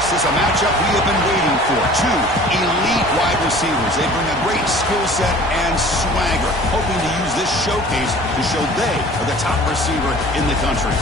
This is a matchup we have been waiting for. Two elite wide receivers. They bring a great skill set and swagger, hoping to use this showcase to show they are the top receiver in the country.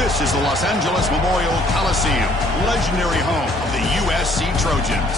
This is the Los Angeles Memorial Coliseum, legendary home of the USC Trojans.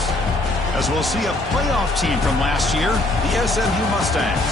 As we'll see a playoff team from last year, the SMU Mustangs,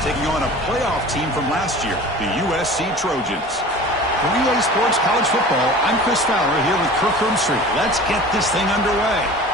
taking on a playoff team from last year, the USC Trojans. For Relay Sports College Football, I'm Chris Fowler here with Kirk Herbstreit. Let's get this thing underway.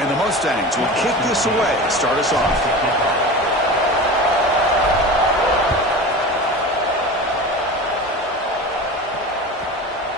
And the Mustangs will kick this away to start us off.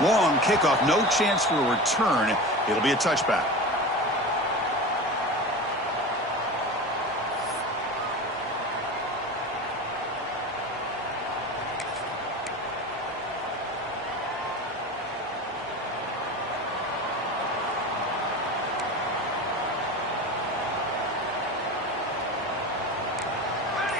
Long kickoff, no chance for a return. It'll be a touchback.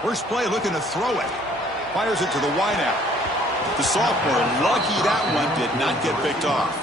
First play looking to throw it. Fires it to the wideout. The sophomore, lucky that one did not get picked off.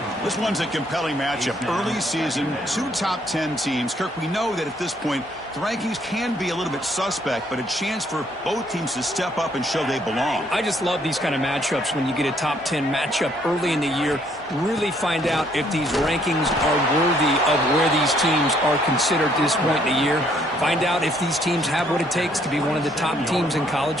This one's a compelling matchup. Early season, two top 10 teams. Kirk, we know that at this point, the rankings can be a little bit suspect, but a chance for both teams to step up and show they belong. I just love these kind of matchups when you get a top 10 matchup early in the year. Really find out if these rankings are worthy of where these teams are considered at this point in the year. Find out if these teams have what it takes to be one of the top teams in college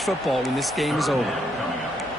football when this game is over.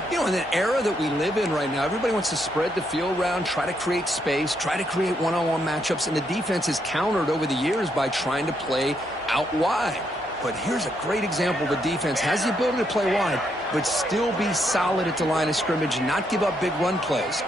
You know, in the era that we live in right now, everybody wants to spread the field around, try to create space, try to create one-on-one matchups, and the defense is countered over the years by trying to play out wide. But here's a great example. The defense has the ability to play wide, but still be solid at the line of scrimmage and not give up big run plays.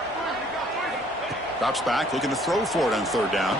Drops back, looking to throw for it on third down.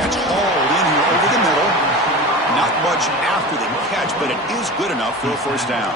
Gets hauled in here over the middle. Not much after the catch, but it is good enough for a first down.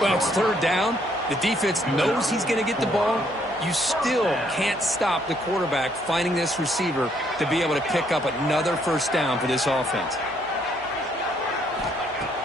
Well, it's third down. The defense knows he's going to get the ball. You still can't stop the quarterback finding this receiver to be able to pick up another first down for this offense.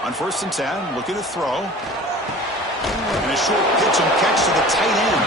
On 1st and 10, looking to throw. And a short pitch and catch to the tight end.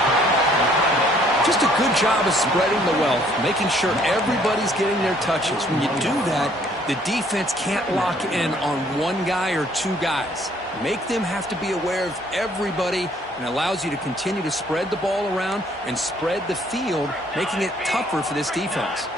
Just a good job of spreading the wealth, making sure everybody's getting their touches. When you do that, the defense can't lock in on one guy or two guys. Make them have to be aware of everybody, and allows you to continue to spread the ball around and spread the field, making it tougher for this defense.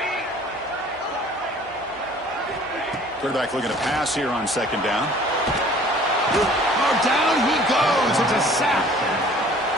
Quarterback looking to pass here on 2nd down. Oh, down he goes. It's a sack.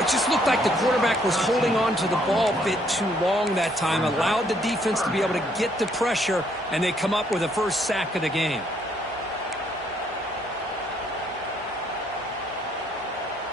It just looked like the quarterback was holding on to the ball a bit too long that time, allowed the defense to be able to get the pressure, and they come up with the first sack of the game.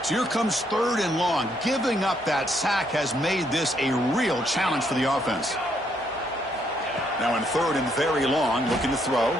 So here comes 3rd and long. Giving up that sack has made this a real challenge for the offense. Now in 3rd and very long, looking to throw.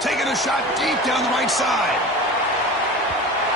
Taking a shot deep down the right side.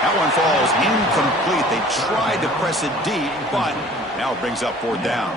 That one falls incomplete. They tried to press it deep, but now it brings up 4th down.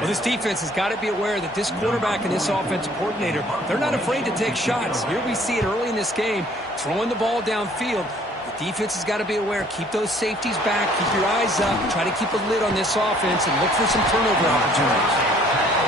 Well, this defense has got to be aware that this quarterback and this offensive coordinator, they're not afraid to take shots. Here we see it early in this game, throwing the ball downfield. The defense has got to be aware. Keep those safeties back. Keep your eyes up. Try to keep a lid on this offense and look for some turnover opportunities.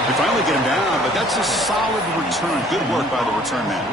They finally get him down, but that's a solid return. Good work by the return man.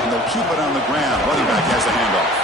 And they'll keep it on the ground. Running back has the handoff.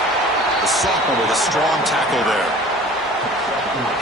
The sophomore with a strong tackle there.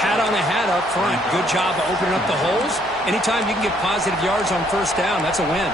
Hat on the hat up front. Good job of opening up the holes. Anytime you can get positive yards on 1st down, that's a win.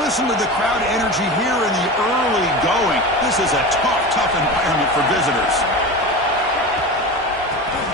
Listen to the crowd energy here in the early going. This is a tough environment for visitors.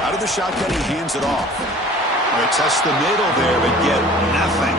Out of Out of the shotgun, he hands it off. They test the middle there, but get nothing.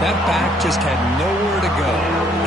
That back just had nowhere to go.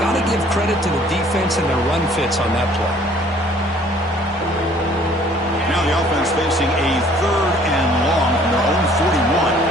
Got to give credit to the defense and their run fits on that play. Now the offense facing a 3rd and long from their own 41.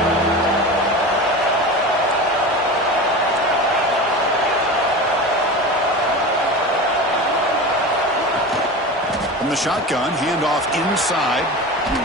From the shotgun, handoff inside.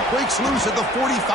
Breaks loose at the 45.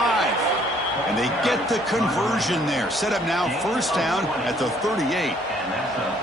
And they get the conversion there. Set up now 1st down at the 38.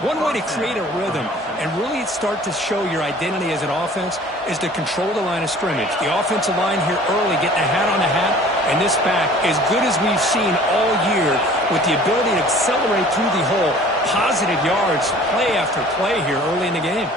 One way to create a rhythm and really start to show your identity as an offense is to control the line of scrimmage. The offensive line here early getting a hat on a hat, and this back, as good as we've seen all year, with the ability to accelerate through the hole, positive yards, play after play here early in the game.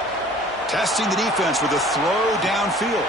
Testing the defense with a throw downfield.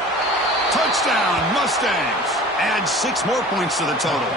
Touchdown, Mustangs. Add 6 more points to the total.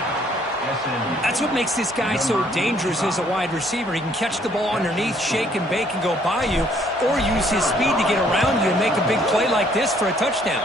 That's what makes this guy so dangerous as a wide receiver. He can catch the ball underneath, shake and bake and go by you, or use his speed to get around you and make a big play like this for a touchdown.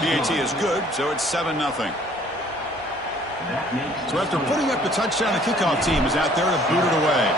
PAT is good, so it's 7-0. So after putting up the touchdown, the kickoff team is out there to boot it away.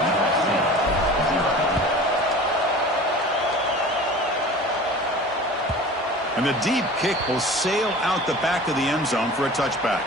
And the deep kick will sail out the back of the end zone for a touchback.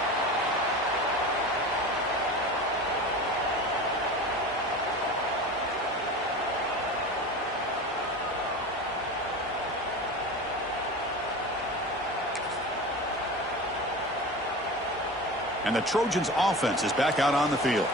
And the Trojans' offense is back out on the field.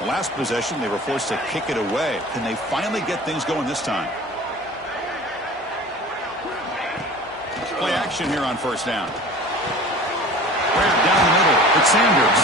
The last possession, they were forced to kick it away. Can they finally get things going this time? Play action here on 1st down. Grab down the middle. It's Sanders.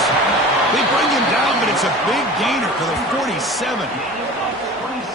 They bring him down, but it's a big gainer for the 47.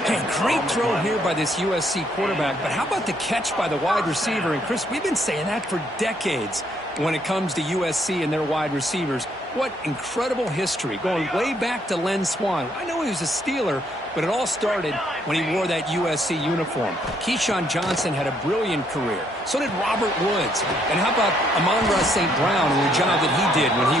Hey, great throw here by this USC quarterback, but how about the catch by the wide receiver? And, Chris, we've been saying that for decades when it comes to USC and their wide receivers. What incredible history, going way back to Len Swan. I know he was a Steeler, but it all started when he wore that USC uniform. Keyshawn Johnson had a brilliant career. So did Robert Woods. And how about Amon-Ra St. Brown and the job that he did when he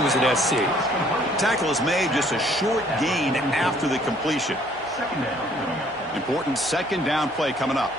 was at SC? Tackle is made, just a short gain after the completion. Important 2nd down play coming up.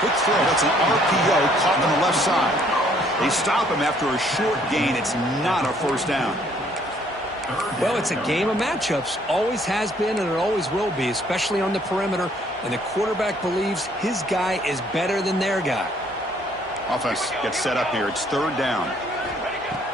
Quick throw. That's an RPO caught on the left side. They stop him after a short gain. It's not a 1st down. Well, it's a game of matchups. Always has been and it always will be, especially on the perimeter. And the quarterback believes his guy is better than their guy. Offense gets set up here. It's 3rd down.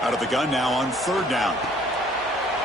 Out of the gun now on 3rd down.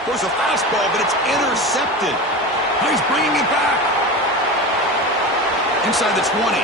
There's a fastball, but it's intercepted. He's bringing it back. Inside the 20.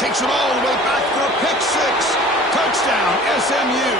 Takes it all the way back for a pick 6. Touchdown, SMU.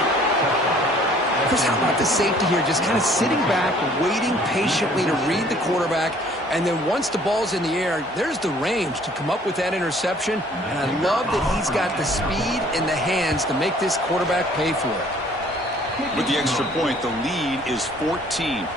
Because how about the safety here, just kind of sitting back, waiting patiently to read the quarterback, and then once the ball's in the air, there's the range to come up with that interception, and I love that he's got the speed in the hands to make this quarterback pay for it. With the extra point, the lead is 14.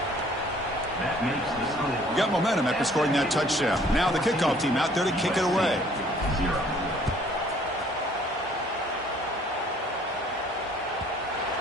We got momentum after scoring that touchdown. Now the kickoff team out there to kick it away.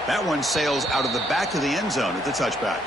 That one sails out of the back of the end zone at the touchback.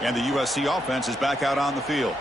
And the USC offense is back out on the field.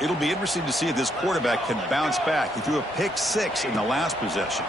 It'll be interesting to see if this quarterback can bounce back. He threw a pick 6 in the last possession.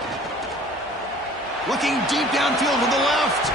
Looking deep downfield to the left.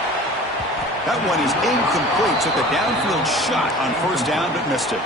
That one is incomplete. Took a downfield shot on 1st down, but missed it.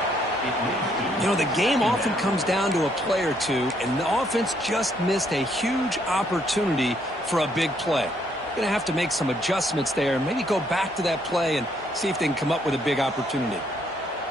You know, the game often comes down to a play or two, and the offense just missed a huge opportunity for a big play. Going to have to make some adjustments there and maybe go back to that play and see if they can come up with a big opportunity.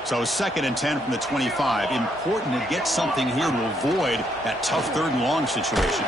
So 2nd and 10 from the 25. Important to get something here to avoid that tough 3rd and long situation.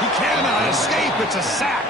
He cannot escape. It's a sack.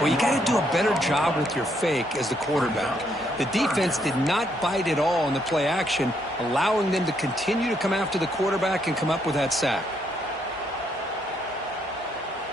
Well, you got to do a better job with your fake as the quarterback. The defense did not bite at all in the play action, allowing them to continue to come after the quarterback and come up with that sack.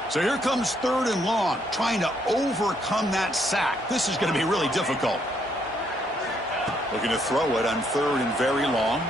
So here comes 3rd and long, trying to overcome that sack. This is going to be really difficult. Looking to throw it on 3rd and very long.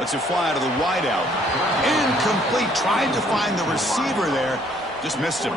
Lets it fly to the wideout. Incomplete. Tried to find the receiver there. Just missed him.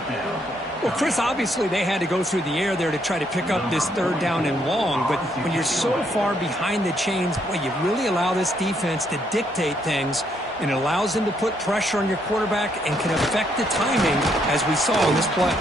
Well, Chris, obviously they had to go through the air there to try to pick up this 3rd down and long. But when you're so far behind the chains, boy, you really allow this defense to dictate things. And it allows them to put pressure on your quarterback and can affect the timing, as we saw in this play.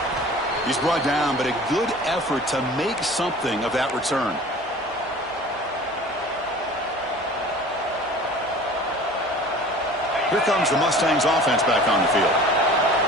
He's brought down, but a good effort to make something of that return. Here comes the Mustangs offense back on the field.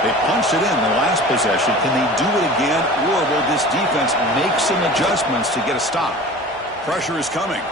They punched it in the last possession. Can they do it again, or will this defense make some adjustments to get a stop? Pressure is coming.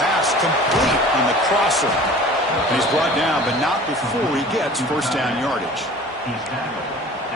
Pass complete on the crosser. And he's brought down, but not before he gets first down yardage.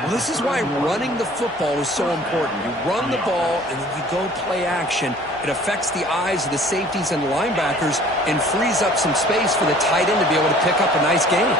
Well, this is why running the football is so important. You run the ball, and then you go play action. It affects the eyes of the safeties and the linebackers and frees up some space for the tight end to be able to pick up a nice gain.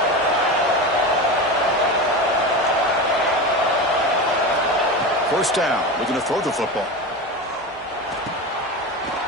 First down, looking to throw the football.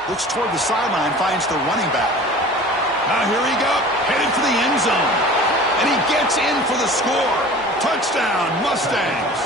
Looks toward the sideline, finds the running back. Now here he goes, headed for the end zone. And he gets in for the score. Touchdown, Mustangs.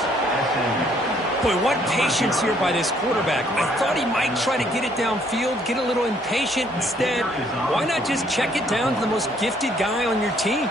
Boy, what patience here by this quarterback. I thought he might try to get it downfield, get a little impatient. Instead, why not just check it down to the most gifted guy on your team?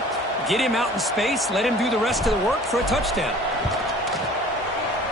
Get him out in space, let him do the rest of the work for a touchdown.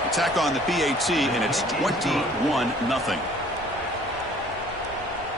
Attack on the PAT, and it's 21-0.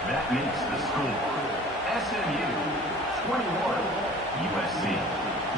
That makes the score. SMU 21, USC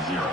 0.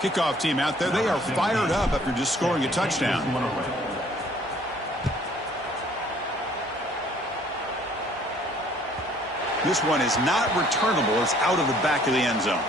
Kickoff team out there. They are fired up after just scoring a touchdown. This one is not returnable. It's out of the back of the end zone.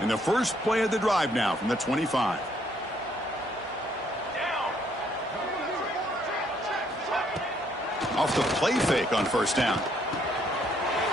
And the first play of the drive now from the 25. Off the play fake on first down.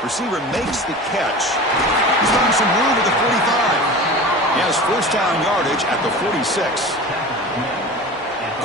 Receiver makes the catch. He's found some room at the 45. He has first down yardage at the 46.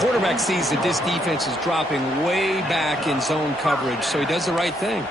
Quarterback sees that this defense is dropping way back in zone coverage, so he does the right thing.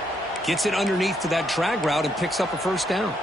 Gets it underneath to that drag route and picks up a first down.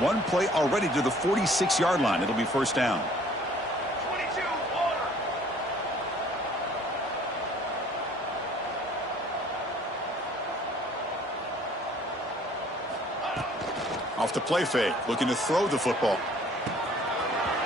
One play already to the 46-yard line. It'll be first down. Off the play fake, looking to throw the football.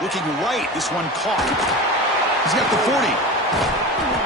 Looking right, this one caught. He's got the 40.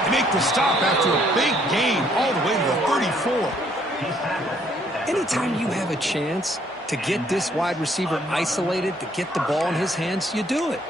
They make the stop after a big gain all the way to the 34. Anytime you have a chance to get this wide receiver isolated, to get the ball in his hands, you do it.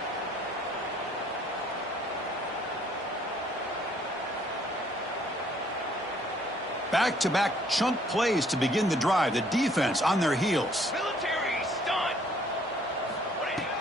Back-to-back chunk plays to begin the drive. The defense on their heels. Military stunt.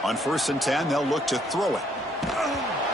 On first and 10, they'll look to throw it.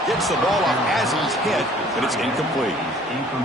Gets the ball off as he's hit, but it's incomplete.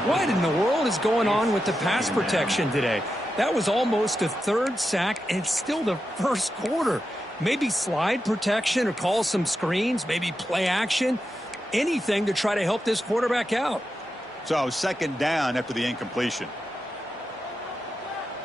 What in the world is going on with the pass protection today? That was almost a third sack, and it's still the first quarter. Maybe slide protection or call some screens, maybe play action, anything to try to help this quarterback out. So second down after the incompletion.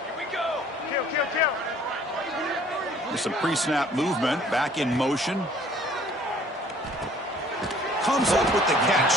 Here we go. Kill. There's some pre-snap movement, back in motion. Comes up with the catch.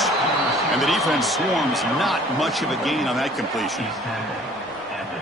And the defense swarms, not much of a gain on that completion.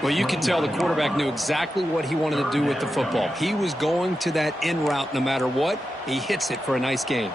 Well, you can tell the quarterback knew exactly what he wanted to do with the football. He was going to that in route no matter what. He hits it for a nice gain.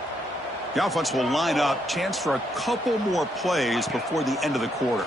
The offense will line up. Chance for a couple more plays before the end of the quarter.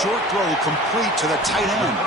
Short throw complete to the tight end.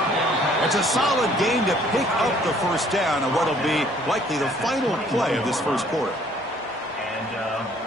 It's a solid game to pick up the first down on what will be likely the final play of this first quarter. And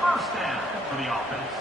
first down for the offense.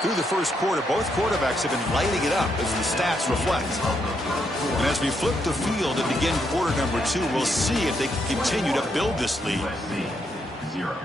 Through the first quarter, both quarterbacks have been lighting it up as the stats reflect. And as we flip the field to begin quarter number 2, we'll see if they can continue to build this lead. USC 0.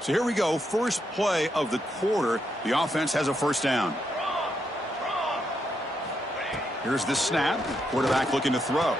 So here we go, first play of the quarter. The offense has a first down. Here's the snap. Quarterback looking to throw.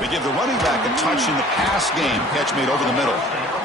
They give the running back a touch in the pass game. Catch made over the middle.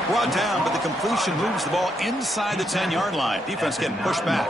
Brought down, but the completion moves the ball inside the 10-yard line. Defense getting pushed back.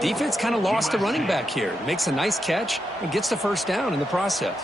Defense kind of lost the running back here. Makes a nice catch and gets the first down in the process.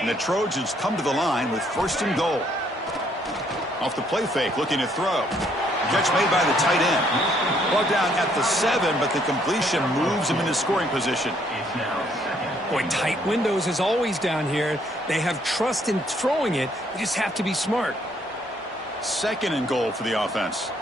And the Trojans come to the line with first and goal. Off the play fake, looking to throw. Catch made by the tight end. Brought down at the 7, but the completion moves him into scoring position. Boy, tight windows is always down here. They have trust in throwing it. They just have to be smart. Second and goal for the offense.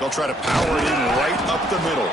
They'll try to power it in right up the middle.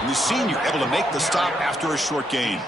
And the senior able to make the stop after a short gain.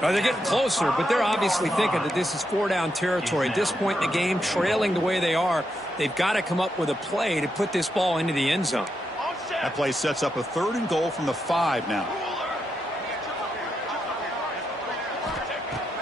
They're getting closer, but they're obviously thinking that this is 4-down territory. At this point in the game, trailing the way they are, they've got to come up with a play to put this ball into the end zone. That play sets up a third and goal from the 5 now.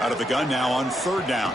Out of the gun now on third down.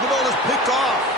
The ball is picked off.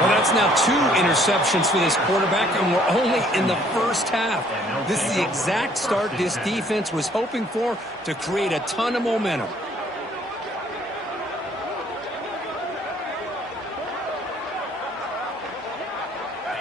Well, that's now 2 interceptions for this quarterback, and we're only in the first half. This is the exact start this defense was hoping for to create a ton of momentum.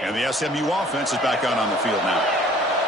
And the SMU offense is back out on the field now.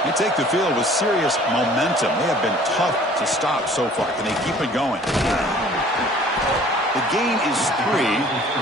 They take the field with serious momentum. They have been tough to stop so far. Can they keep it going? The gain is 3.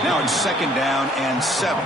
Now it's second down and 7.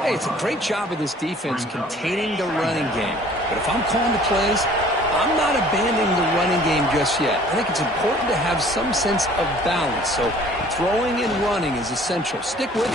Hey, it's a great job of this defense containing the running game. But if I'm calling the plays, I'm not abandoning the running game just yet. I think it's important to have some sense of balance. So throwing and running is essential. Stick with it.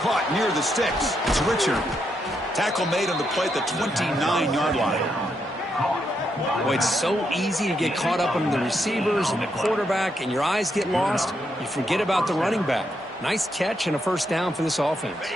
Caught near the sticks. It's Richard. Tackle made on the play at the 29-yard line. Boy, it's so easy to get caught up on the receivers and the quarterback, and your eyes get lost. You forget about the running back. Nice catch and a first down for this offense.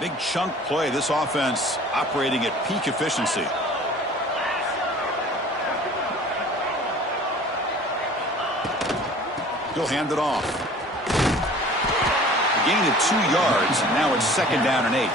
Big chunk play. This offense operating at peak efficiency. He'll hand it off. A gain of 2 yards. Now it's second down and 8.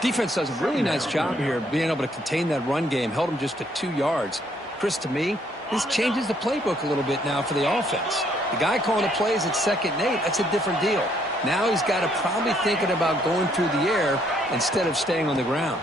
Defense does a really nice job here being able to contain that run game. Held him just to 2 yards. Chris, to me, this changes the playbook a little bit now for the offense. The guy calling the plays at second and 8, that's a different deal. Now he's got to probably thinking about going through the air instead of staying on the ground.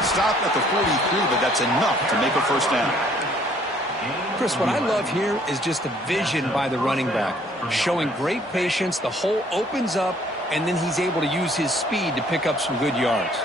Stop at the 43, but that's enough to make a first down. Chris, what I love here is just the vision by the running back. Showing great patience, the hole opens up, and then he's able to use his speed to pick up some good yards.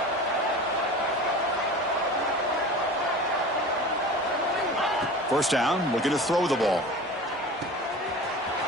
First down, looking to throw the ball.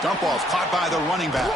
Dump off caught by the running back.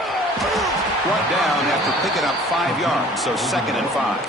Brought down after picking up 5 yards, so second and 5.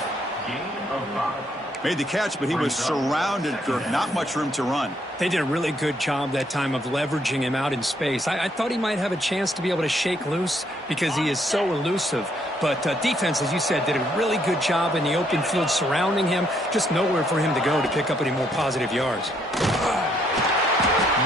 Made the catch, but he was surrounded. Kirk, not much room to run. They did a really good job that time of leveraging him out in space. I thought he might have a chance to be able to shake loose because he is so elusive. But defense, as you said, did a really good job in the open field surrounding him. Just nowhere for him to go to pick up any more positive yards.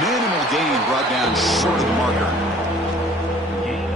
Minimal gain brought down short of the marker.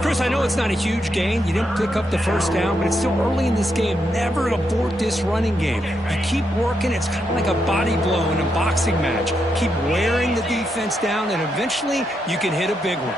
Chris, I know it's not a huge gain. You didn't pick up the first down, but it's still early in this game. Never abort this running game. You keep working. It's kind of like a body blow in a boxing match. Keep wearing the defense down, and eventually you can hit a big one.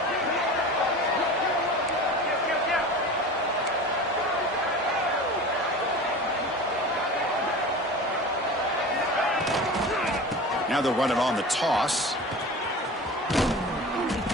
Now they'll run it on the toss.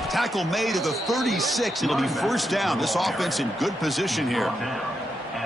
Tackle made at the 36. It'll be first down. This offense in good position here.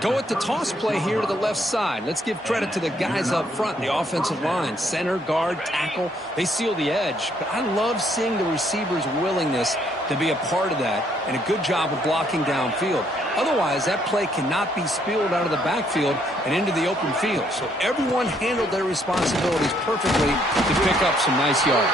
Go with the toss play here to the left side. Let's give credit to the guys up front, the offensive line, center, guard, tackle. They seal the edge. But I love seeing the receivers' willingness to be a part of that and a good job of blocking downfield. Otherwise, that play cannot be spilled out of the backfield and into the open field. So everyone handled their responsibilities perfectly to pick up some nice yards.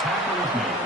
Tackle is made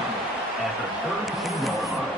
at the 32-yard line.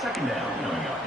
Second down coming up.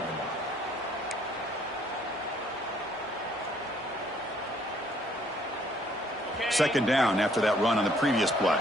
Second down after that run on the previous play.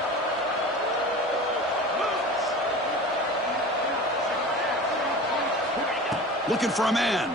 Looking for a man.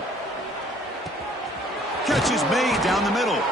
Catch is made down the middle.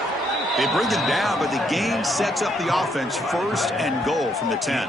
They bring him down, but the gain sets up the offense first and goal from the 10.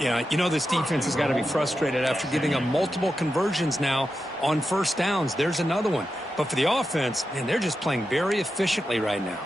Yeah, you know this defense has got to be frustrated after giving them multiple conversions now on first downs. There's another one. But for the offense, man, they're just playing very efficiently right now.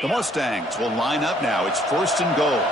The Mustangs will line up now. It's first and goal.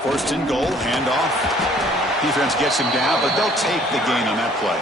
First and goal, handoff. Defense gets him down, but they'll take the gain on that play.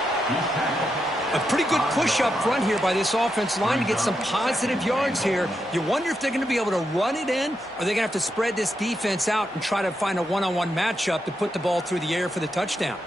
A pretty good push up front here by this offense line to get some positive yards here. You wonder if they're going to be able to run it in, or they're going to have to spread this defense out and try to find a one-on-one matchup to put the ball through the air for the touchdown.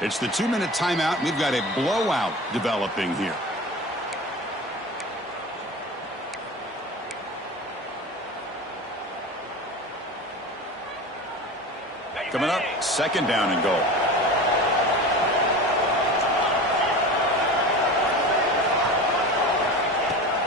It's the 2-minute timeout. We've got a blowout developing here. Coming up, second down and goal.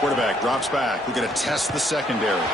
Quarterback drops back. We're going to test the secondary.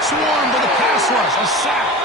Swarm for the pass rush. A sack.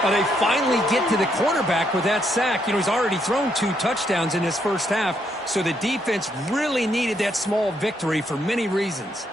They finally get to the quarterback with that sack. You know, he's already thrown 2 touchdowns in his first half, so the defense really needed that small victory for many reasons.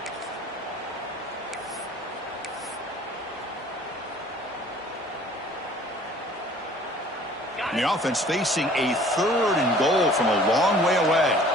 And the offense facing a third and goal from a long way away.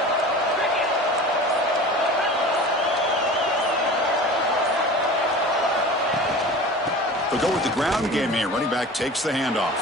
They'll go with the ground game here. Running back takes the handoff.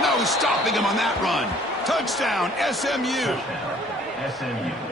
No stopping him on that run. Touchdown, SMU.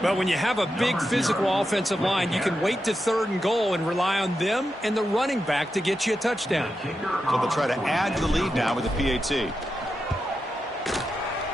But when you have a big physical offensive line, you can wait to third and goal and rely on them and the running back to get you a touchdown. So they'll try to add to the lead now with the PAT.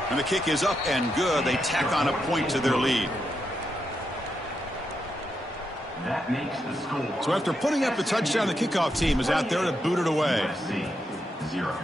And the kick is up and good. They tack on a point to their lead. That makes the score. So after putting up the touchdown, the kickoff team is out there to boot it away. USC 0.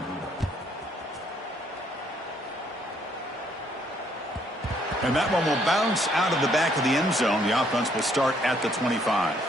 And that one will bounce out of the back of the end zone. The offense will start at the 25.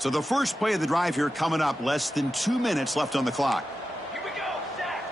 So the first play of the drive here coming up. Less than 2 minutes left on the clock. Here we go, sack.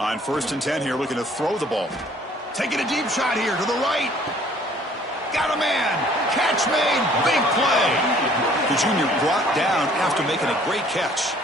On first and 10 here, looking to throw the ball. Taking a deep shot here to the right. Got a man. Catch made. Big play. The junior brought down after making a great catch.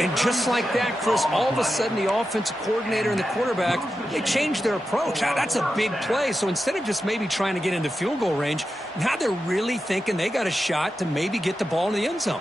And just like that, Chris, all of a sudden the offensive coordinator and the quarterback, they changed their approach. Now, that's a big play. So instead of just maybe trying to get into field goal range, now they're really thinking they got a shot to maybe get the ball in the end zone.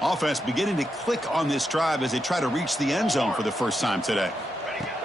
Offense beginning to click on this drive as they try to reach the end zone for the first time today.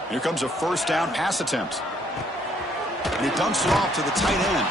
Here comes a first down pass attempt. And he dumps it off to the tight end.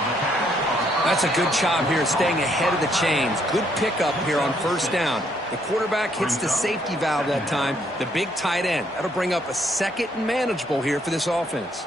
That's a good job here staying ahead of the chains. Good pickup here on first down. The quarterback hits the safety valve that time, the big tight end. That'll bring up a second and manageable here for this offense.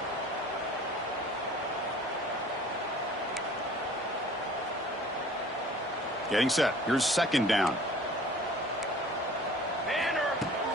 Getting set. Here's second down.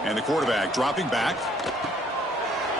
And the quarterback dropping back.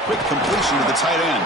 Quick completion to the tight end.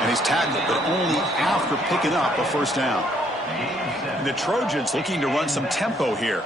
And he's tackled, but only after picking up a first down. And the Trojans looking to run some tempo here.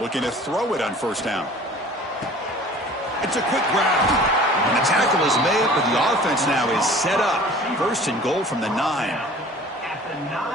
Looking to throw it on first down. It's a quick grab. And the tackle is made, but the offense now is set up. First and goal from the 9.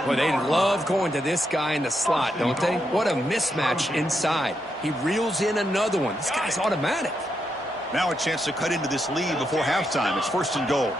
Well, they love going to this guy in the slot, don't they? What a mismatch inside. He reels in another one. This guy's automatic. Now a chance to cut into this lead before halftime. It's first and goal.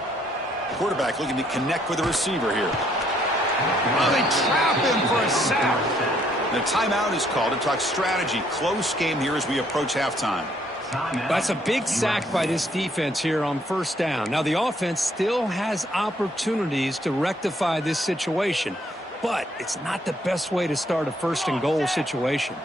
The quarterback looking to connect with the receiver here. Oh, they trap him for a sack. The timeout is called to talk strategy. Close game here as we approach halftime. That's a big sack by this defense here on first down. Now, the offense still has opportunities to rectify this situation, but it's not the best way to start a first and goal situation.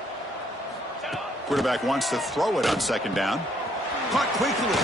Quarterback wants to throw it on second down. Caught quickly.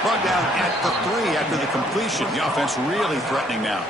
Brought down at the 3 after the completion. The offense really threatening now.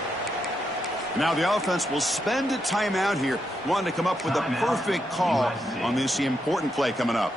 Now the offense will spend a timeout here, wanting to come up with a perfect call on this important play coming up.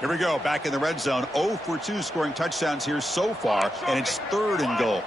Here we go, back in the red zone. 0 for 2 scoring touchdowns here so far, and it's third and goal.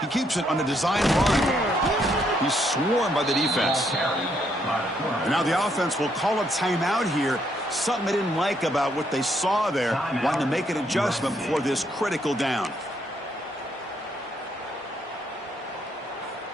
He keeps it on the design run. He's swarmed by the defense. And now the offense will call a timeout here. Something they didn't like about what they saw there. Wanting to make an adjustment before this critical down.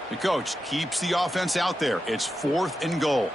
The coach keeps the offense out there. It's fourth and goal.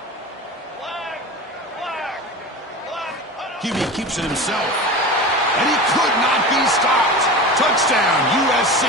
QB keeps it himself. And he could not be stopped. Touchdown, USC.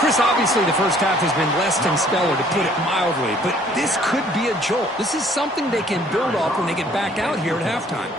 Chris, obviously the first half has been less than stellar, to put it mildly, but this could be a jolt. This is something they can build off when they get back out here at halftime.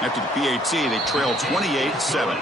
After the PAT, they trail 28-7.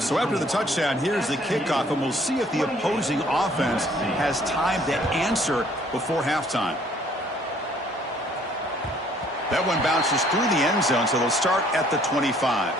So after the touchdown, here's the kickoff, and we'll see if the opposing offense has time to answer before halftime. That one bounces through the end zone, so they'll start at the 25.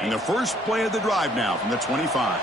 And the first play of the drive now from the 25.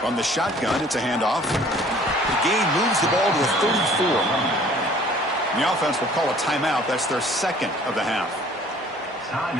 From the shotgun, it's a handoff. The gain moves the ball to the 34. And the offense will call a timeout. That's their second of the half.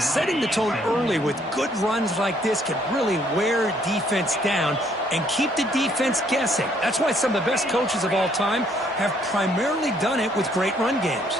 Setting the tone early with good runs like this can really wear defense down and keep the defense guessing. That's why some of the best coaches of all time have primarily done it with great run games.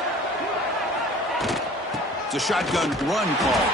It's a shotgun run call.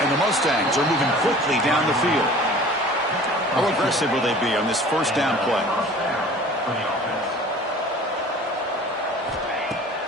And the Mustangs are moving quickly down the field. How aggressive will they be on this first down play?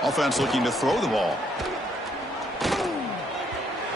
Offense looking to throw the ball.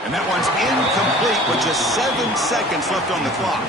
And that one's incomplete with just 7 seconds left on the clock.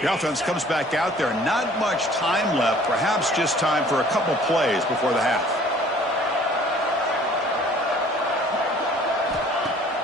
The offense comes back out there. Not much time left. Perhaps just time for a couple plays before the half.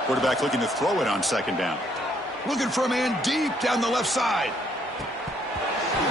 Quarterback looking to throw it on second down. Looking for a man deep down the left side.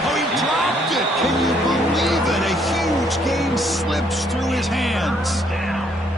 Oh, he dropped it. Can you believe it? A huge game slips through his hands.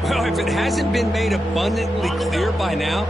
Well, if it hasn't been made abundantly clear by now,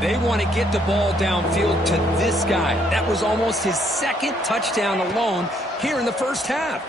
they want to get the ball downfield to this guy. That was almost his second touchdown alone here in the first half.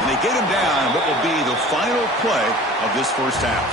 And they get him down what will be the final play of this first half.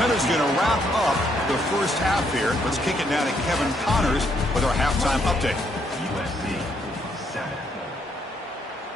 Miller's going to wrap up the first half here. Let's kick it now to Kevin Connors with our halftime update.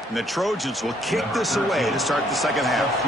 And the Trojans will kick this away to start the second half.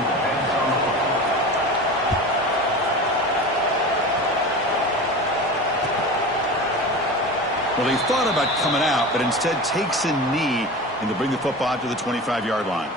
Well, he thought about coming out, but instead takes a knee and to bring the football to the 25-yard line.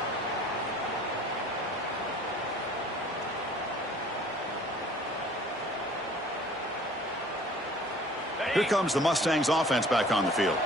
Here comes the Mustangs offense back on the field.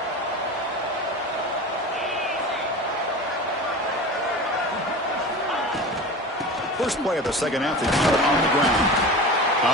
First play of the second half, they keep it on the ground.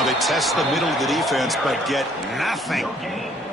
They test the middle of the defense, but get nothing.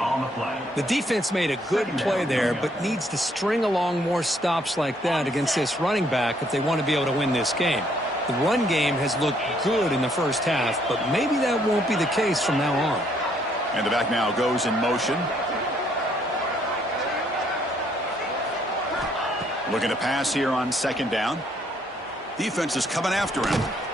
On the play. The defense made a good play there, but needs to string along more stops like that against this running back if they want to be able to win this game. The run game has looked good in the first half, but maybe that won't be the case from now on. And the back now goes in motion. Looking to pass here on second down. Defense is coming after him.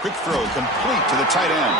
Quick throw complete to the tight end.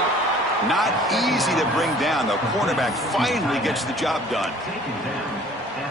Not easy to bring down. The cornerback finally gets the job done.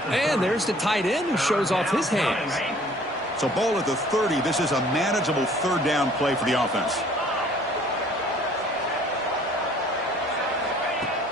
And there's the tight end who shows off his hands. So ball at the 30. This is a manageable third down play for the offense.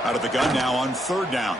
Out of the gun now on third down.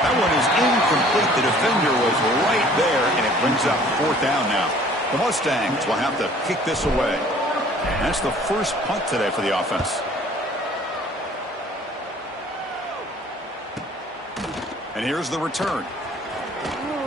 That one is incomplete. The defender was right there, and it brings up fourth down now. The Mustangs will have to kick this away. That's the first punt today for the offense. And here's the return.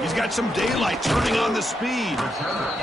He's got some daylight turning on the speed.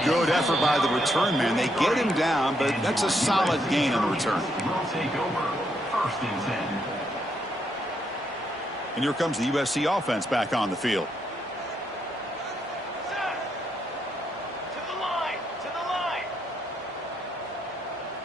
Good effort by the return man. They get him down, but that's a solid gain on the return. Will take over. First and 10. And here comes the USC offense back on the field. To the line. To the line.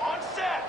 On set.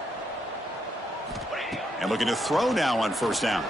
And looking to throw now on first down.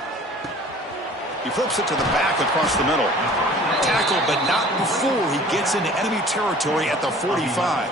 He flips it to the back across the middle. Tackle, but not before he gets into enemy territory at the 45.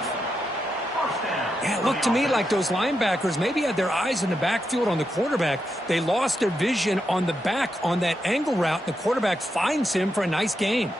Yeah, it looked to me like those linebackers maybe had their eyes in the backfield on the quarterback. They lost their vision on the back on that angle route. The quarterback finds him for a nice gain.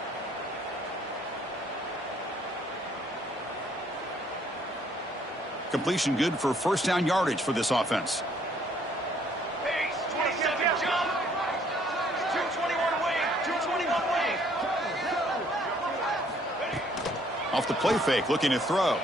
Completion good for first down yardage for this offense. Pace. 27 jump. 221 wing. 221 wing. Off the play fake, looking to throw.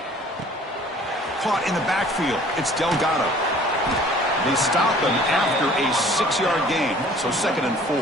Caught in the backfield. It's Delgado. They stop him after a 6-yard gain. So second and 4.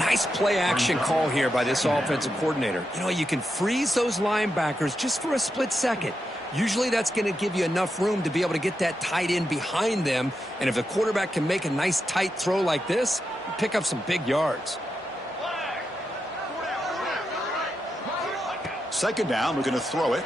Nice play action call here by this offensive coordinator. You know, you can freeze those linebackers just for a split second. Usually that's going to give you enough room to be able to get that tight end behind them. And if the quarterback can make a nice tight throw like this, you pick up some big yards. Second down, looking to throw it.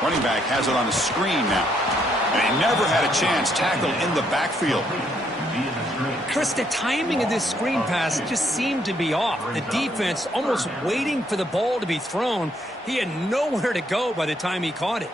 Running back has it on a screen now. And he never had a chance. Tackled in the backfield. Chris, the timing of this screen pass just seemed to be off. The defense almost waiting for the ball to be thrown. He had nowhere to go by the time he caught it.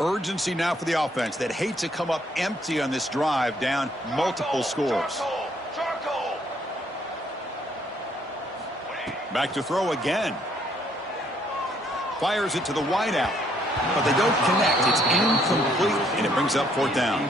Urgency now for the offense that hate to come up empty on this drive, down multiple scores. Charcoal. Back to throw again. Fires it to the wideout. But they don't connect. It's incomplete, and it brings up fourth down.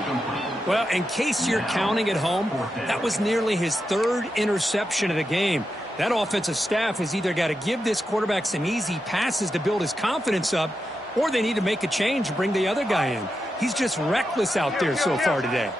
Well, in case you're counting at home, that was nearly his third interception of the game. That offensive staff has either got to give this quarterback some easy passes to build his confidence up, or they need to make a change and bring the other guy in. He's just reckless out there so far today.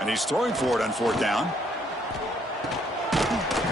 And he's throwing for it on fourth down.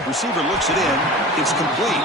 Receiver looks it in. It's complete.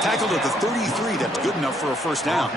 Tackled at the 33. That's good enough for a first down.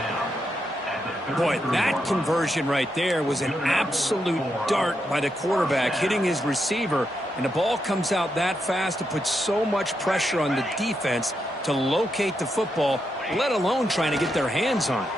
Boy, that conversion right there was an absolute dart by the quarterback, hitting his receiver, and the ball comes out that fast to put so much pressure on the defense to locate the football, let alone trying to get their hands on it.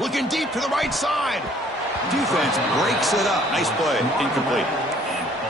Looking deep to the right side. Defense breaks it up. Nice play. Incomplete.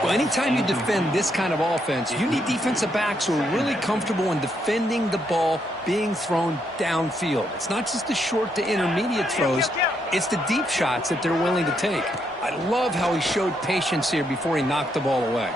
Well, anytime you defend this kind of offense, you need defensive backs who are really comfortable in defending the ball being thrown downfield. It's not just the short to intermediate throws. It's the deep shots that they're willing to take. I love how he showed patience here before he knocked the ball away.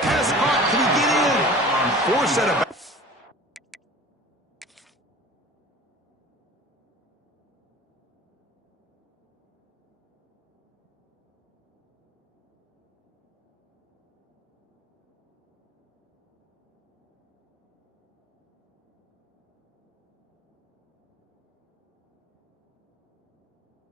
Pass caught. Can he get in? Force set of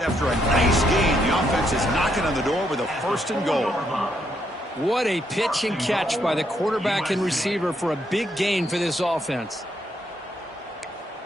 After a nice game, the offense is knocking on the door with a 1st and goal. What a pitch and catch by the quarterback and receiver for a big gain for this offense.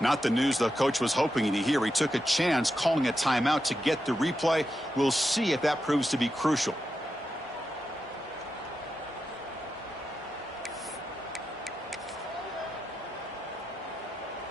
Not the news the coach was hoping to hear. He took a chance calling a timeout to get the replay. We'll see if that proves to be crucial.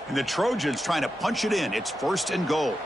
And the Trojans trying to punch it in. It's 1st and goal.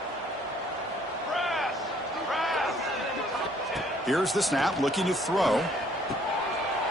Here's the snap, looking to throw.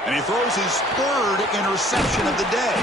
And he throws his 3rd interception of the day.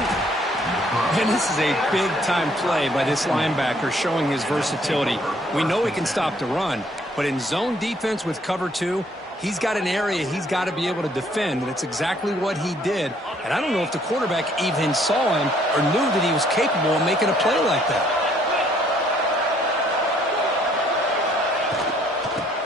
And this is a big-time play by this linebacker, showing his versatility. We know he can stop the run, but in zone defense with cover 2, he's got an area he's got to be able to defend, and it's exactly what he did. And I don't know if the quarterback even saw him or knew that he was capable of making a play like that.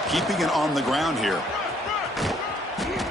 Keeping it on the ground here.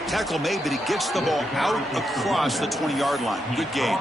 Tackle made, but he gets the ball out across the 20-yard line. Good game.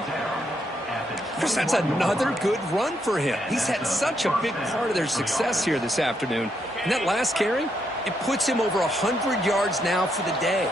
Chris, that's another good run for him. He's had such a big part of their success here this afternoon. And that last carry, it puts him over 100 yards now for the day.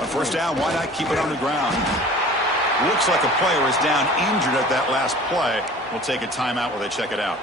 On 1st down, why not keep it on the ground? Looks like a player is down injured at that last play. We'll take a timeout while they check it out.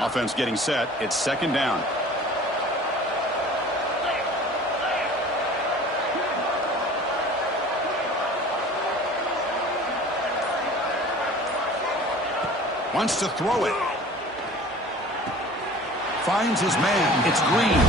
Offense getting set. It's 2nd down. Wants to throw it. Finds his man. It's Green.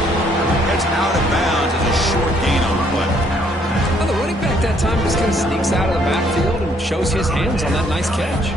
Gets out of bounds as a short gain on the play. Well, the running back that time just kind of sneaks out of the backfield and shows his hands on that nice catch.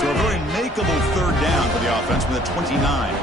So a very makeable 3rd down for the offense with a 29.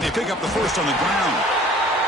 They pick up the 1st on the ground.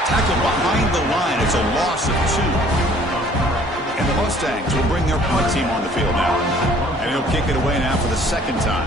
Tackled behind the line. It's a loss of 2. And the Mustangs will bring their punt team on the field now. And he'll kick it away now for the 2nd time.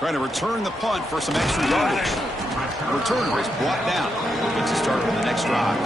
Trying to return the punt for some extra yardage. The returner is brought down. Gets to start with the next drive.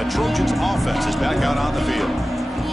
The Trojans offense is back out on the field.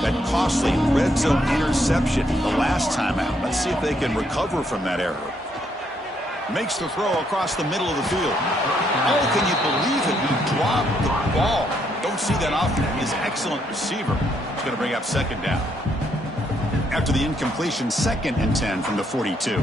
That costly red zone interception the last time out. Let's see if they can recover from that error. Makes the throw across the middle of the field. Oh, can you believe it? He dropped the ball. Don't see that often. His excellent receiver is going to bring up 2nd down. After the incompletion, 2nd and 10 from the 42.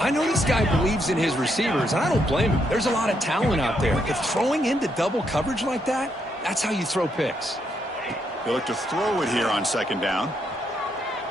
I know this guy believes in his receivers, and I don't blame him. There's a lot of talent out there. If throwing into double coverage like that, that's how you throw picks. He'll look to throw it here on 2nd down.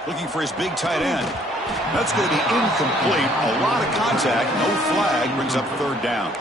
Looking for his big tight end. That's going to be incomplete. A lot of contact. No flag. Brings up 3rd down.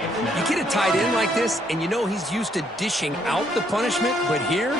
You get a tight end like this, and you know he's used to dishing out the punishment, but here,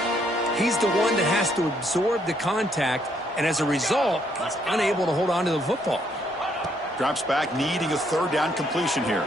he's the one that has to absorb the contact, and as a result, he's unable to hold on to the football. Drops back, needing a 3rd down completion here.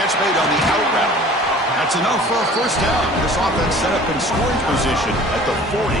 Catch made on the out route. That's enough for a 1st down. This offense set up in scoring position at the 40.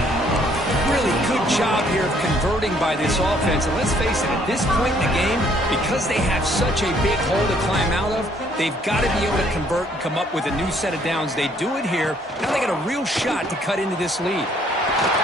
Really good job here of converting by this offense. And let's face it, at this point in the game, because they have such a big hole to climb out of, they've got to be able to convert and come up with a new set of downs. They do it here. Now they got a real shot to cut into this lead.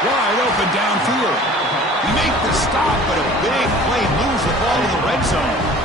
Wide open downfield. He made the stop, but a big play moves the ball to the red zone.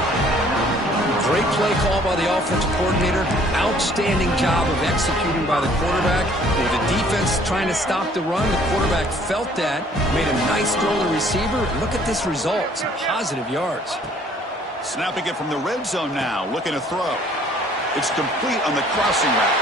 Great play call by the offensive coordinator. Outstanding job of executing by the quarterback. With the defense trying to stop the run, the quarterback felt that, made a nice throw to the receiver. Look at this result. Some positive yards. Snapping it from the red zone now, looking to throw. It's complete on the crossing route.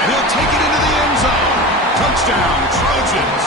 And he'll take it into the end zone. Touchdown, Trojans.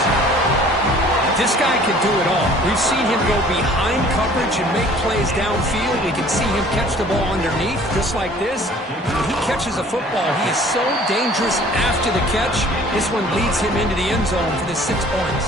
This guy can do it all. We've seen him go behind coverage and make plays downfield. We can see him catch the ball underneath, just like this. When he catches a football, he is so dangerous after the catch. This one leads him into the end zone for the 6 points.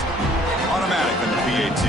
Automatic on the PAT.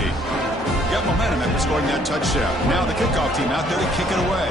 Got momentum after scoring that touchdown. Now the kickoff team out there to kick it away.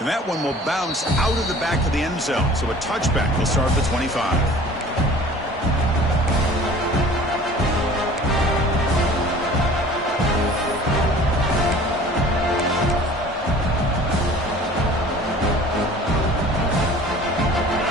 And that one will bounce out of the back of the end zone. So a touchback will start at the 25.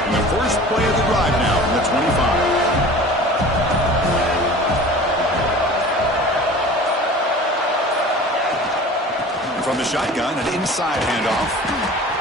And the first play of the drive now from the 25. And from the shotgun, an inside handoff.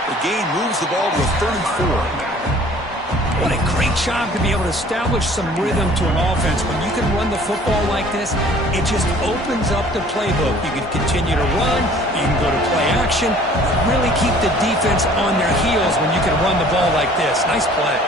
The gain moves the ball to a 3rd and 4. What a great job to be able to establish some rhythm to an offense. When you can run the football like this, it just opens up the playbook. You can continue to run, you can go to play action, really keep the defense on their heels when you can run the ball like this. Nice play.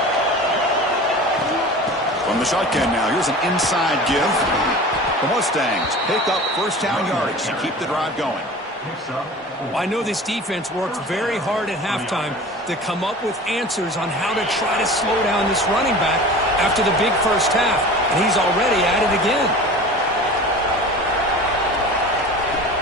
From the shotgun now, here's an inside give. The Mustangs pick up first down yardage to keep the drive going. I know this defense worked very hard at halftime to come up with answers on how to try to slow down this running back after the big first half, and he's already at it again.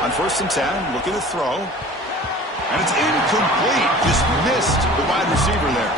On 1st and 10, looking to throw. And it's incomplete. Just missed the wide receiver there.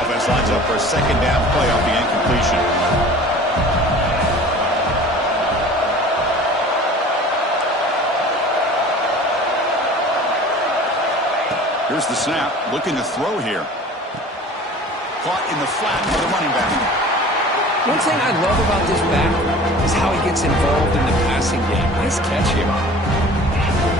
Offense lines up for a 2nd down play off the incompletion. Here's the snap, looking to throw here. Caught in the flat by the running back. One thing I love about this back is how he gets involved in the passing game. Nice catch here.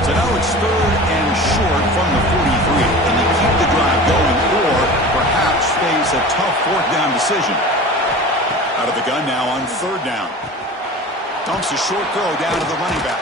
So now it's 3rd and short from the 43. And they keep the drive going or perhaps face a tough 4th down decision. Out of the gun now on 3rd down. Dumps a short throw down to the running back.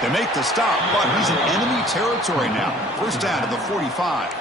They make the stop, but he's in enemy territory now. First down to the 45.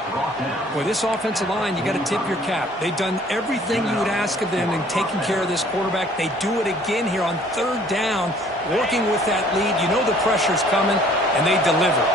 Boy, this offensive line, you got to tip your cap. They've done everything you would ask of them in taking care of this quarterback. They do it again here on 3rd down, working with that lead. You know the pressure's coming, and they deliver.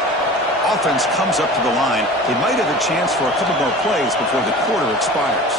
Offense comes up to the line. They might have a chance for a couple more plays before the quarter expires.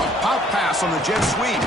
A pop pass on the jet sweep.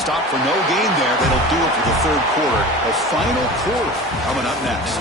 Stop for no gain there. That'll do it for the 3rd quarter. The final quarter coming up next.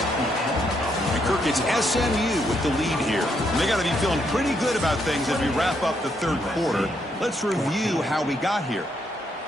And Kirk, it's SMU with the lead here. And they got to be feeling pretty good about things as we wrap up the 3rd quarter. Let's review how we got here.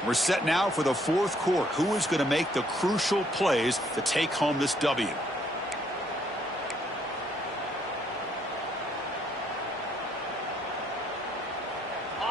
We're set now for the 4th quarter. Who is going to make the crucial plays to take home this W?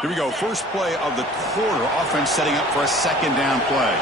Here we go. First play of the quarter. Offense setting up for a 2nd down play.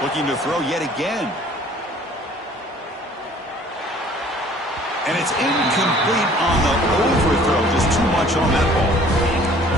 Looking to throw yet again. And it's incomplete on the overthrow. Just too much on that ball.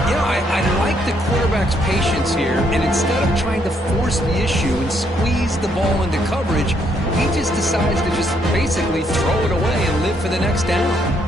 You know, I like the quarterback's patience here, and instead of trying to force the issue and squeeze the ball into coverage, he just decides to just basically throw it away and live for the next down.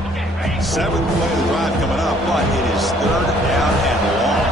7th play of the drive coming up, but it is 3rd down and long.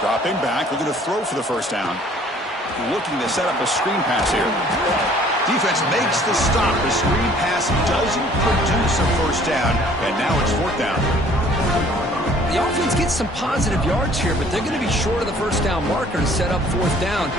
Dropping back, looking to throw for the first down. Looking to set up a screen pass here. Defense makes the stop. The screen pass doesn't produce a first down, and now it's 4th down. The offense gets some positive yards here, but they're going to be short of the first down marker to set up 4th down.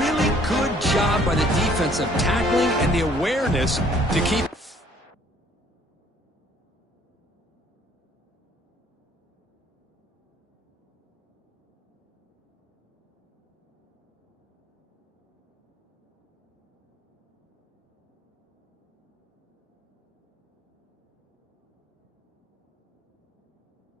Really good job by the defense of tackling and the awareness to keep.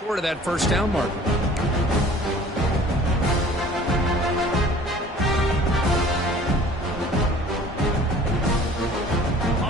Short of that first down mark.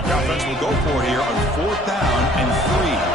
The offense will go for it here on 4th down and 3.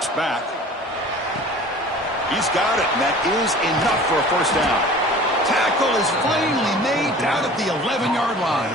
drops back. He's got it, and that is enough for a first down. Tackle is finally made down at the 11-yard line.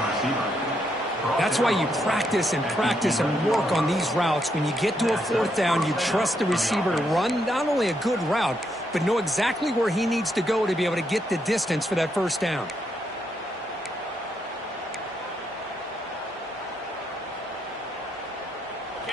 That's why you practice and practice and work on these routes. When you get to a fourth down, you trust the receiver to run not only a good route, but know exactly where he needs to go to be able to get the distance for that first down.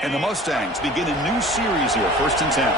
And the Mustangs begin a new series here, 1st and 10.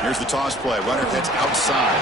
Here's the toss play. Runner heads outside.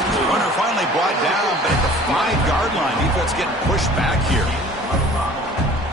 The runner finally brought down, but at the 5-yard line, defense getting pushed back here.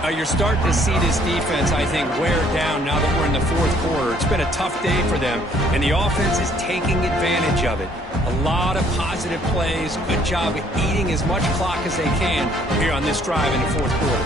You're starting to see this defense, I think, wear down now that we're in the fourth quarter. It's been a tough day for them, and the offense is taking advantage of it. A lot of positive plays. Good job of eating as much clock as they can here on this drive in the fourth quarter.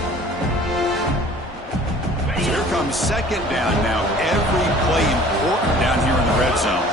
So here comes 2nd down now. Every play important down here in the red zone.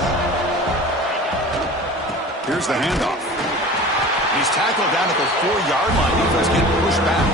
Here's the handoff. He's tackled down at the 4-yard line. Defense getting pushed back.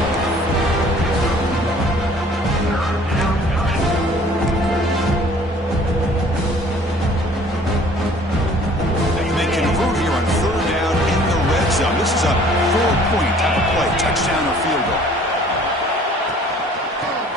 This is a 4-point type of play, touchdown or field goal.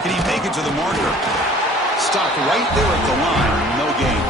Can he make it to the marker? Stopped right there at the line, no gain.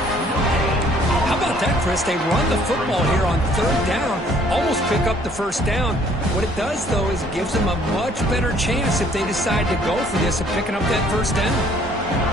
How about that, Chris? They run the football here on 3rd down, almost pick up the first down. What it does, though, is it gives them a much better chance if they decide to go for this and picking up that first down.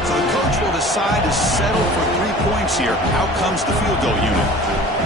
So the coach will decide to settle for 3 points here. Out comes the field goal unit.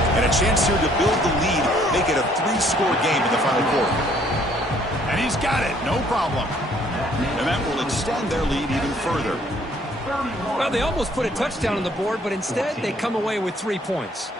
And a chance here to build the lead, make it a 3-score game in the final quarter. And he's got it, no problem. And that will extend their lead even further. Well, they almost put a touchdown on the board, but instead they come away with 3 points.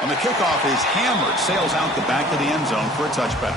And the kickoff is hammered, sails out the back of the end zone for a touchback.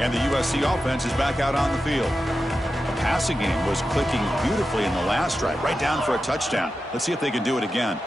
And the USC offense is back out on the field. The passing game was clicking beautifully in the last drive, right down for a touchdown. Let's see if they can do it again.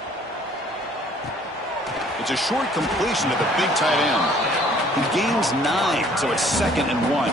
It's a short completion to the big tight end. He gains 9, so it's 2nd and 1.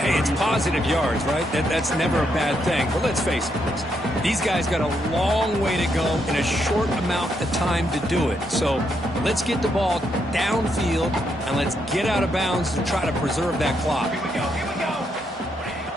Hey, it's positive yards, right? That's never a bad thing. But let's face it, these guys got a long way to go in a short amount of time to do it. So let's get the ball downfield, and let's get out of bounds to try to preserve that clock. Here we go.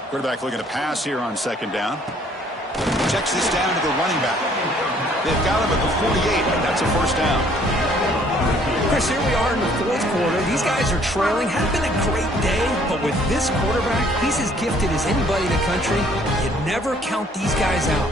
Quarterback looking to pass here on 2nd down. Checks this down to the running back. They've got him at the 48, but that's a first down. Chris, here we are in the fourth quarter. These guys are trailing. Had been a great day, but with this quarterback, he's as gifted as anybody in the country. You never count these guys out.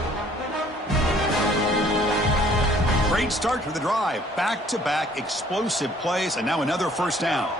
Great start to the drive. Back-to-back explosive plays, and now another first down.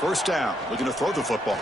First down, looking to throw the football.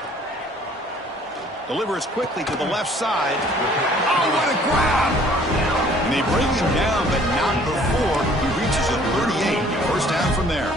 Delivers quickly to the left side. Oh, what a grab! And they bring him down, but not before he reaches the 38. First down from there.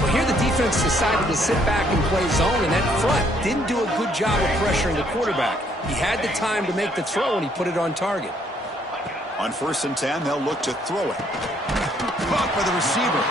Well, here the defense decided to sit back and play zone, and that front didn't do a good job of pressuring the quarterback. He had the time to make the throw, and he put it on target. On 1st and 10, they'll look to throw it. Caught by the receiver.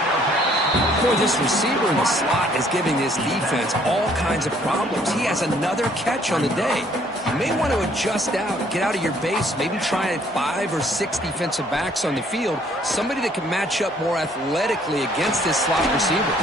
Boy, this receiver in the slot is giving this defense all kinds of problems. He has another catch on the day. You may want to adjust out, get out of your base, maybe try 5 or 6 defensive backs on the field, somebody that can match up more athletically against this slot receiver.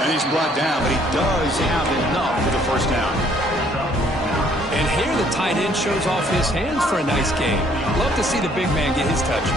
And he's brought down, but he does have enough for the first down. And here the tight end shows off his hands for a nice game. Love to see the big man get his touches.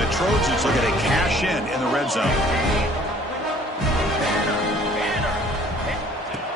The Trojans looking to cash in the red zone.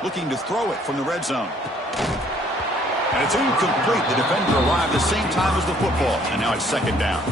Looking to throw it from the red zone. And it's incomplete. The defender arrived the same time as the football, and now it's 2nd down.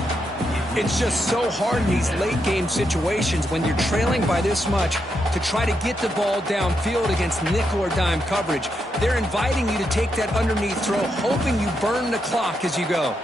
It's just so hard in these late-game situations when you're trailing by this much to try to get the ball downfield against nickel or dime coverage. They're inviting you to take that underneath throw, hoping you burn the clock as you go.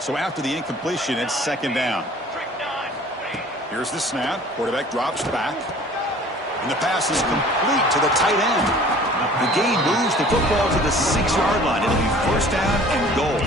So after the incompletion, it's 2nd down. Here's the snap. Quarterback drops back. And the pass is complete to the tight end. The gain moves the football to the 6-yard line. It'll be first down and goal.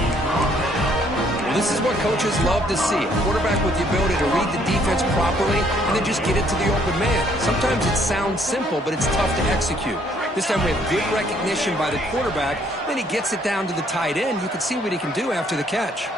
Well, this is what coaches love to see. A quarterback with the ability to read the defense properly and then just get it to the open man. Sometimes it sounds simple, but it's tough to execute. This time we have good recognition by the quarterback. Then he gets it down to the tight end. You can see what he can do after the catch.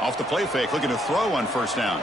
Off the play fake, looking to throw on first down.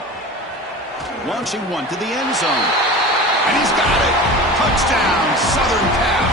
Launching one to the end zone. And he's got it. Touchdown, Southern Cal.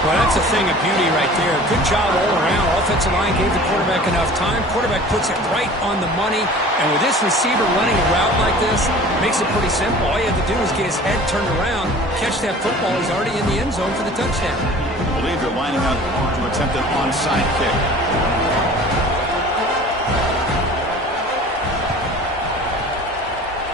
Well, that's a thing of beauty right there. Good job all around. Offensive line gave the quarterback enough time. Quarterback puts it right on the money. And with this receiver running a route like this, makes it pretty simple. All you have to do is get his head turned around, catch that football. He's already in the end zone for the touchdown. I believe they're lining up to attempt an onside kick.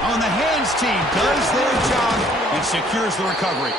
On the hands team does their job and secures the recovery.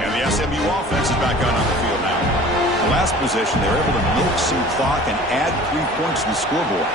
And the SMU offense is back out on the field now. The last possession, they were able to milk some clock and add 3 points to the scoreboard.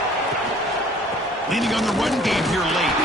Leaning on the run game here late.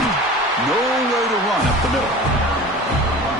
Nowhere to run up the middle.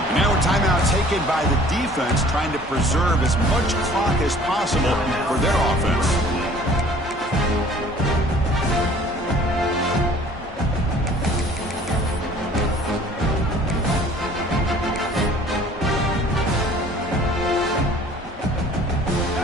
And now a timeout taken by the defense, trying to preserve as much clock as possible for their offense.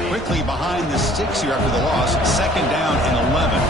Quickly behind the 6 here after the loss. Second down and 11.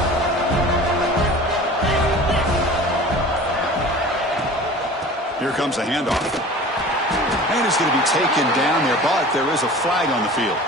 Here comes a handoff. And it's going to be taken down there, but there is a flag on the field.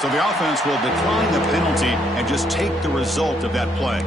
So the offense will decline the penalty and just take the result of that play.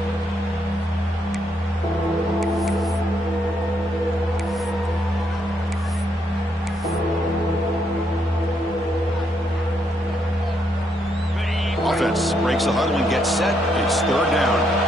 Offense breaks the huddle and gets set. It's third down.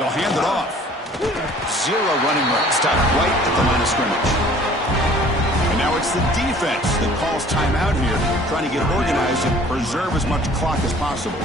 They'll hand it off. 0 running room. Stopped right at the line of scrimmage. And now it's the defense that calls timeout here, trying to get organized and preserve as much clock as possible.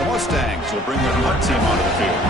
The Mustangs will bring their punt team onto the field.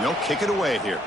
They'll kick it away here.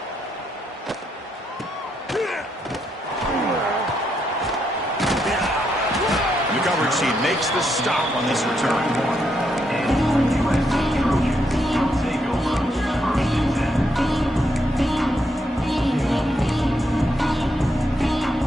And the coverage team makes the stop on this return.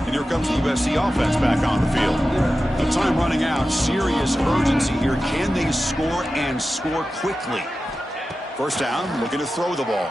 And here comes the USC offense back on the field. The time running out. Serious urgency here. Can they score and score quickly? First down, looking to throw the ball.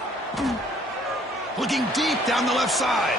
Looking deep down the left side.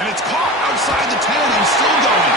And it's caught outside the 10 and still going.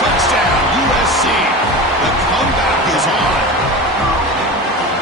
Touchdown, USC. The comeback is on.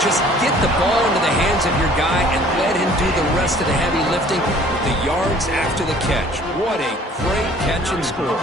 Just get the ball into the hands of your guy and let him do the rest of the heavy lifting with the yards after the catch. What a great catch and score.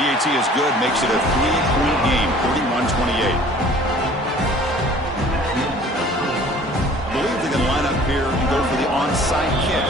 PAT is good, makes it a 3-point game, 31-28. I believe they're going to line up here and go for the onside kick.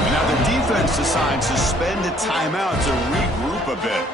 And now the defense decides to spend a timeout to regroup a bit.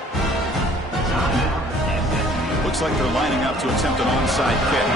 Looks like they're lining up to attempt an onside kick.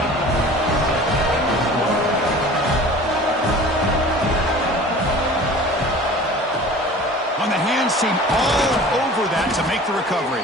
On the hands team, all over that to make the recovery.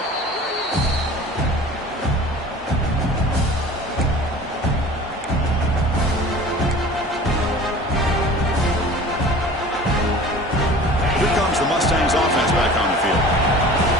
The Mustangs offense back on the field.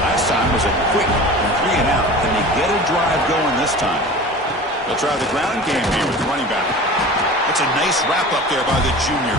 Last time was a quick 3-and-out. Can they get a drive going this time? They'll try the ground game here with the running back. That's a nice wrap up there by the junior.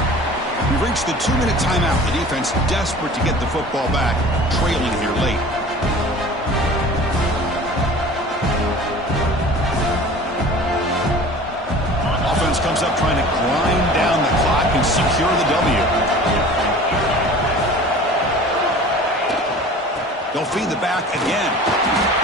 We've reached the 2-minute timeout. The defense desperate to get the football back, trailing here late. Offense comes up trying to grind down the clock and secure the W. They'll feed the back again.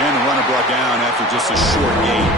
And the runner brought down after just a short gain.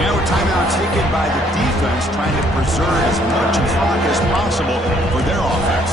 Now a timeout taken by the defense, trying to preserve as much clock as possible for their offense.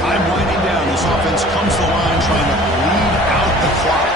Time winding down. This offense comes to the line trying to bleed out the clock.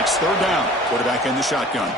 It's third down. Quarterback in the shotgun.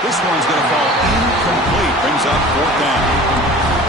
This one's going to fall incomplete. Brings up fourth down.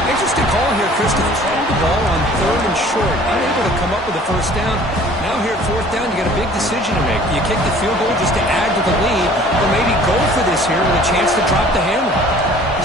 Interesting call here, Chris, to throw the ball on third and short. Unable to come up with a first down. Now here at fourth down, you got a big decision to make. Do you kick the field goal just to add to the lead, or maybe go for this here with a chance to drop the hammer?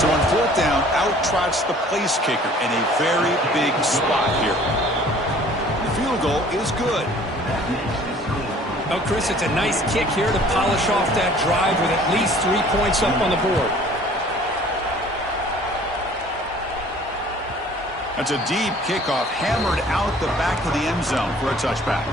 So on fourth down, out trots the place kicker in a very big spot here. The field goal is good. Oh, Chris, it's a nice kick here to polish off that drive with at least 3 points up on the board. That's a deep kickoff, hammered out the back of the end zone for a touchback.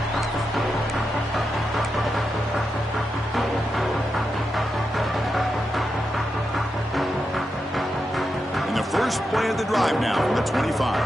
And the first play of the drive now from the 25.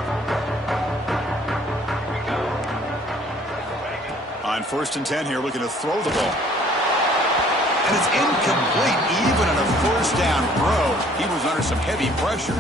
On 1st and 10 here, looking to throw the ball. And it's incomplete, even on a first down throw. He was under some heavy pressure.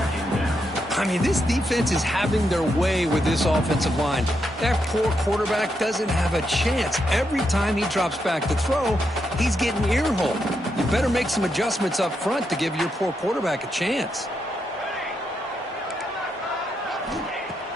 I mean, this defense is having their way with this offensive line. That poor quarterback doesn't have a chance. Every time he drops back to throw, he's getting ear-holed. You better make some adjustments up front to give your poor quarterback a chance.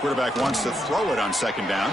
Quarterback wants to throw it on second down.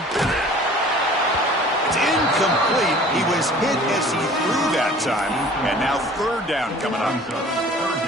It's incomplete. He was hit as he threw that time. And now third down coming up.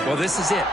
Well, this is it.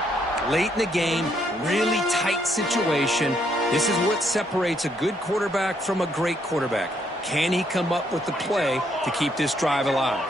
Late in the game, really tight situation. This is what separates a good quarterback from a great quarterback. Can he come up with the play to keep this drive alive?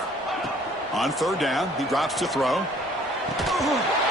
On third down, he drops to throw.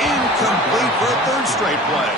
Incomplete for a third straight play.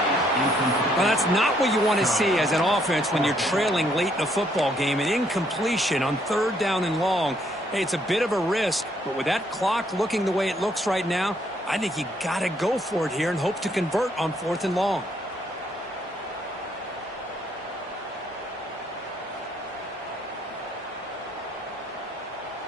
Well, that's not what you want to see as an offense when you're trailing late in a football game. An incompletion on third down and long. Hey, it's a bit of a risk, but with that clock looking the way it looks right now, I think you got to go for it here and hope to convert on 4th and long.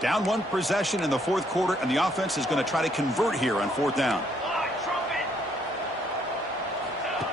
Down one possession in the fourth quarter, and the offense is going to try to convert here on fourth down.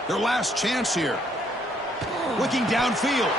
Their last chance here. Looking downfield.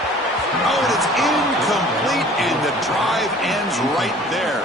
Oh, and it's incomplete, and the drive ends right there.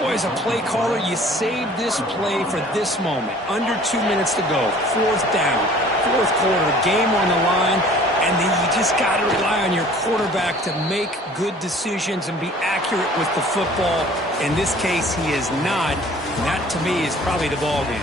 Boy, as a play caller, you saved this play for this moment. Under 2 minutes to go. Fourth down. Fourth quarter. Game on the line. And then you just got to rely on your quarterback to make good decisions and be accurate with the football. In this case, he is not. And that, to me, is probably the ball game.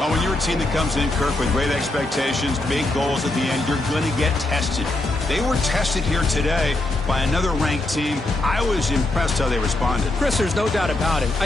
Well, when you're a team that comes in, Kirk, with great expectations, big goals at the end, you're going to get tested. They were tested here today by another ranked team. I was impressed how they responded. Chris, there's no doubt about it.